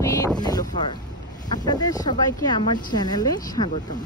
With নেলোফার। আপনাদের সবাইকে আমার চ্যানেলে স্বাগতম।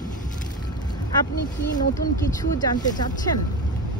আপনি কি নতুন কিছু জানতে চাচ্ছেন?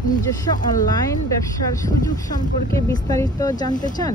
নিজস্ব অনলাইন ব্যবসার সুযোগ সম্পর্কে বিস্তারিত জানতে চান?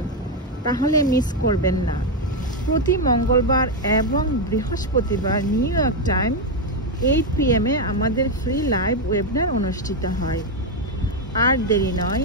তাহলে মিস করবেন না। প্রতি মঙ্গলবার এবং বৃহস্পতিবার নিউ ইয়র্ক টাইম 8 PM আমাদের ফ্রি লাইভ ওয়েবিনার অনুষ্ঠিত হয়। আর দেরি নয়,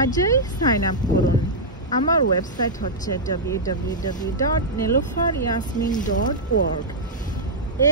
আজই সাইন আপ করুন। আমার ওয়েবসাইট হচ্ছে www.nelofaryasmin.org।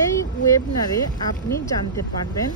এই ওয়েবিনারে আপনি জানতে পারবেন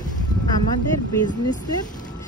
আমাদের বিজনেসের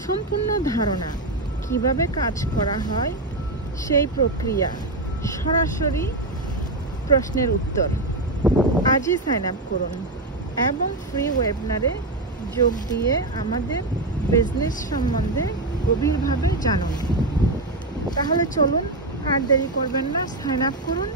সম্পূর্ণ ধারণা, কিভাবে কাজ করা হয়, সেই প্রক্রিয়া, সরাসরি প্রশ্নের উত্তর। আজই সাইন আপ করুন এবং ফ্রি ওয়েবিনারে যোগ দিয়ে আমাদের বিজনেস সম্বন্ধে গভীরভাবে জানুন। তাহলে চলুন, আর দেরি করবেন না, সাইন আপ করুন।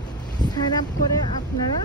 সাইন আপ করে আপনারা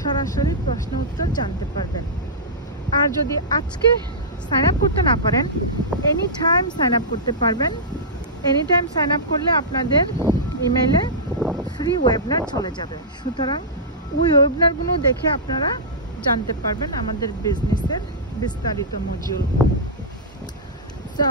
সরাসরি প্রশ্ন উত্তর জানতে পারবেন। আর যদি আজকে সাইন আপ করতে না পারেন, এনি টাইম সাইন আপ করতে পারবেন। এনি টাইম সাইন আপ করলে আপনাদের ইমেইলে ফ্রি ওয়েবিনার চলে যাবে। সুতরাং ওই ওয়েবিনারগুলো দেখে আপনারা জানতে পারবেন আমাদের বিজনেসের বিস্তারিত মডিউল। সো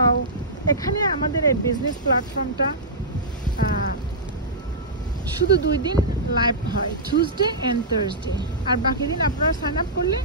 এখানে আমাদের এই বিজনেস প্ল্যাটফর্মটা শুধু 2 দিন লাইভ হয়, টিউসডে এন্ড থার্সডে। আর বাকি দিন আপনারা সাইন আপ করলে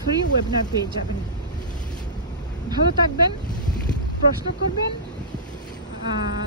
ফ্রি ওয়েবিনার পেয়ে যাবেন। ভালো থাকবেন, প্রশ্ন করবেন,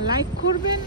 লাইক করবেন,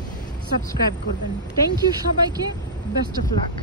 সাবস্ক্রাইব করবেন। থ্যাংক ইউ সবাইকে, বেস্ট অফ লাক।